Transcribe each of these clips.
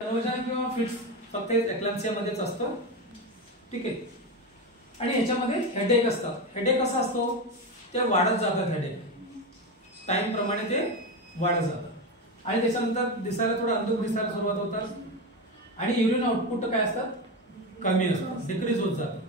Conversion किंवा fits फक्त एक्लॅम्सिया मध्येच असतो. ठीक आहे. आणि याच्यामध्ये हेडेक असतात. हेडेक कसा असतो, ते वाढत जातात. हेडेक टाइम प्रमाणे ते वाढत जातात आणि त्याच्यानंतर दिसायला थोडं अंधुक दिसायला सुरुवात होतात आणि युरिन आउटपुट काय असतात, कमी असतात, डिक्रीज होत जातं.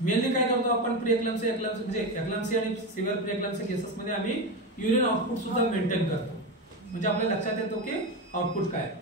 मेनली काय करतो आपण, प्री एक्लॅम्सिया म्हणजे एक्लॅम्सिया आणि सिव्हिअर प्री एक्लॅम्सिया केसेस मध्ये आम्ही युरिन आउटपुट सुद्धा मेंटेन करतो. म्हणजे आपल्या लक्षात येतो की आउटपुट काय.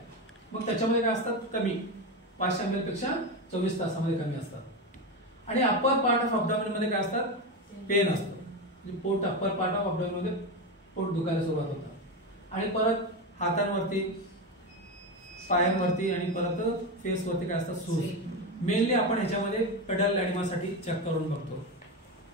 मग त्याच्यामध्ये काय असतात, कमी 500 ml पेक्षा 24 तासामध्ये कमी असतात. आणि अप्पर पार्ट ऑफ अब्डोमेन मध्ये काय असतात, पेन असतं. म्हणजे पोट, अप्पर पार्ट ऑफ अब्डोमेन मध्ये पोट दुखायला सुरुवात होतं. आणि परत हातांवरती, पायांवरती आणि परत फेस वरती काय असतात, सूज. मेनली आपण ह्याच्यामध्ये पेडल लॅडिमासाठी चेक करून बघतो.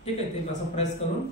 ठीक आहे. ते असं प्रेस करून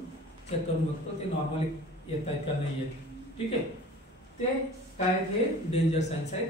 चेक करून बघतो, ते नॉर्मली येत आहेत का नाही येत. ठीक आहे. ते काय, हे डेंजर सायन्स आहे.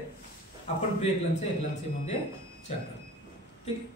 आपण प्री एक्लॅम्सिया एक्लॅम्सिया मध्ये चेक करतो. ठीक.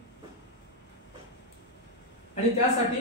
आणि त्यासाठी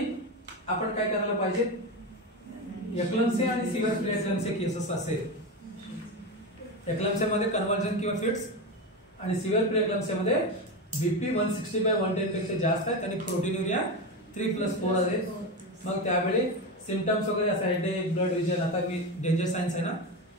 आपण काय करायला पाहिजे, एक्लॅम्सिया आणि सिव्हिअर प्री एक्लॅम्सिया केसेस असेल, एक्लॅम्सिया मध्ये कन्वर्जन किंवा फिट्स आणि सिव्हिअर प्री एक्लॅम्सिया मध्ये बीपी 160/110 पेक्षा जास्त आहे आणि प्रोटीनुरिया 3+4 आहे. मग त्यावेळी सिम्पटम्स वगैरे असं हेडेक, ब्लड विजन, आता मी डेंजर सायन्स आहे ना,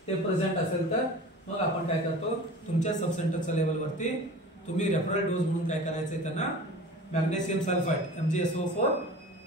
ते प्रेझेंट असेल तर मग आपण काय करतो, तुमच्या सब सेंटरच्या लेवलवरती तुम्ही रेफरल डोस म्हणून काय करायचंय, त्यांना magnesium sulphide MgSO4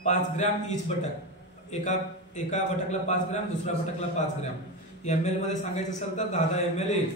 5 gram each बटक, एका बटकला 5 ग्रॅम, दुसऱ्या बटकला 5 ग्रॅम. ml मध्ये सांगायचं असेल तर 10 ml येईल.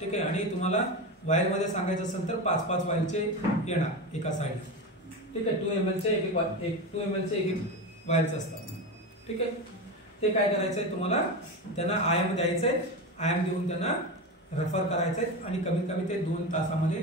ठीक आहे. आणि तुम्हाला वायल मध्ये सांगायचं असेल तर 5 वायलचे येणार एका साइड. ठीक आहे. 2 ml चे एक वायल्स असतात. ठीक आहे. ते काय करायचंय, तुम्हाला त्यांना आयएम द्यायचंय. आयएम देऊन त्यांना रेफर करायचंय आणि कमीत कमी ते 2 तासामध्ये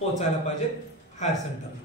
पोहोचायला पाहिजे हायर सेंटरला.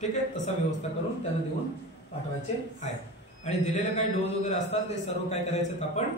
ठीक आहे. तसा व्यवस्था करून त्यांना देऊन पाठवायचे आहे. आणि दिलेले काही डोस वगैरे असतात ते सर्व काय करायचे, आपण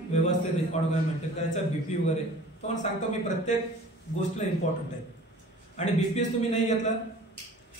व्यवस्थित रेकॉर्ड वगैरे मेंटेन करायचं. बीपी वगैरे तुम्हाला सांगतो मी, प्रत्येक गोष्टीला इम्पॉर्टंट आहे. आणि बीपीएस तुम्ही नाही घेतला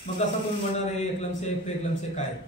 मग असं तुम्ही म्हणणार आहे एक्लॅम्सिया काय.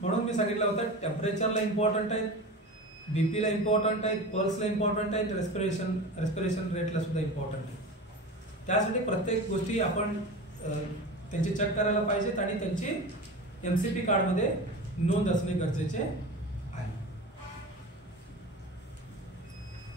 म्हणून मी सांगितलं होतं, टेम्परेचरला इम्पॉर्टंट आहे, बीपीला इम्पॉर्टंट आहे, पल्सला इम्पॉर्टंट आहे, रेस्पिरेशन रेटला सुद्धा इम्पॉर्टंट आहे. त्यासाठी प्रत्येक गोष्टी आपण त्यांची चेक करायला पाहिजेत आणि त्यांची MCP कार्ड मध्ये नोंद असणे गरजेचे आहे.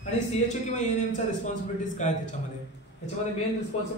आणि CHO किंवा ENMच्या रिस्पॉन्सिबिलिटीज काय त्याच्यामध्ये मेन रिस्पॉन्सिबिलिटी